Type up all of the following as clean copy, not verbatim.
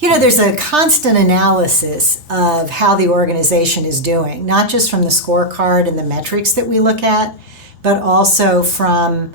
There's a constant analysis of how the organization is doing, not just from the scorecard and the metrics that we look at, but also from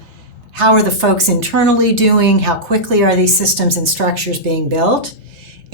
how are the folks internally doing, how quickly are these systems and structures being built,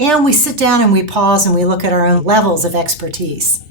and we sit down and we pause and we look at our own levels of expertise.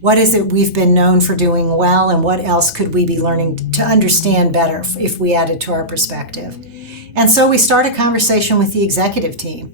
What is it we've been known for doing well, and what else could we be learning to understand better if we add it to our perspective? And so we start a conversation with the executive team.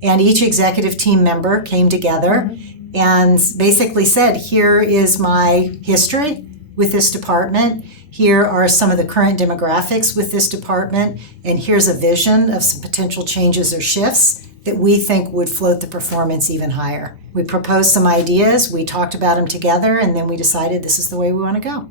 And each executive team member came together and basically said, here is my history with this department. Here are some of the current demographics with this department. And here's a vision of some potential changes or shifts that we think would float the performance even higher. We proposed some ideas, we talked about them together, and then we decided this is the way we want to go.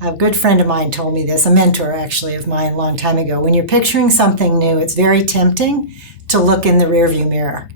A good friend of mine told me this, a mentor actually of mine a long time ago. When you're picturing something new, it's very tempting to look in the rearview mirror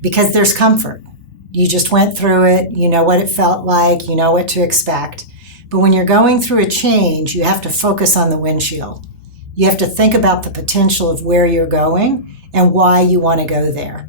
because there's comfort. You just went through it, you know what it felt like, you know what to expect. But when you're going through a change, you have to focus on the windshield. You have to think about the potential of where you're going and why you want to go there.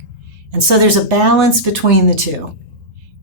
And so there's a balance between the two.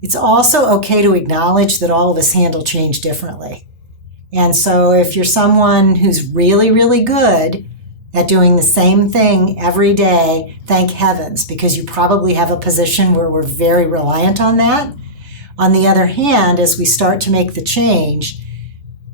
It's also okay to acknowledge that all of us handle change differently. And so if you're someone who's really, really good at doing the same thing every day, thank heavens, because you probably have a position where we're very reliant on that. On the other hand, as we start to make the change,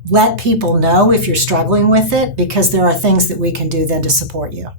let people know if you're struggling with it, because there are things that we can do then to support you.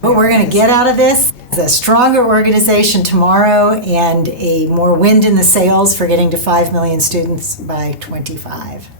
What we're going to get out of this is a stronger organization tomorrow and a more wind in the sails for getting to 5 million students by 25.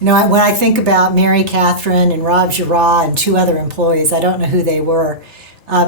When I think about Mary Catherine and Rob Giroir and 2 other employees, I don't know who they were,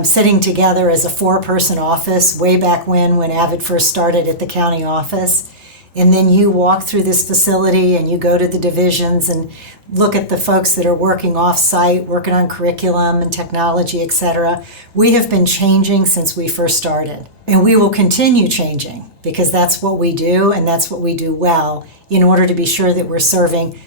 sitting together as a 4-person office way back when Avid first started at the county office. And then you walk through this facility and you go to the divisions and look at the folks that are working off-site, working on curriculum and technology, et cetera. We have been changing since we first started. And we will continue changing because that's what we do and that's what we do well in order to be sure that we're serving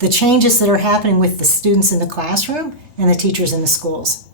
the changes that are happening with the students in the classroom and the teachers in the schools.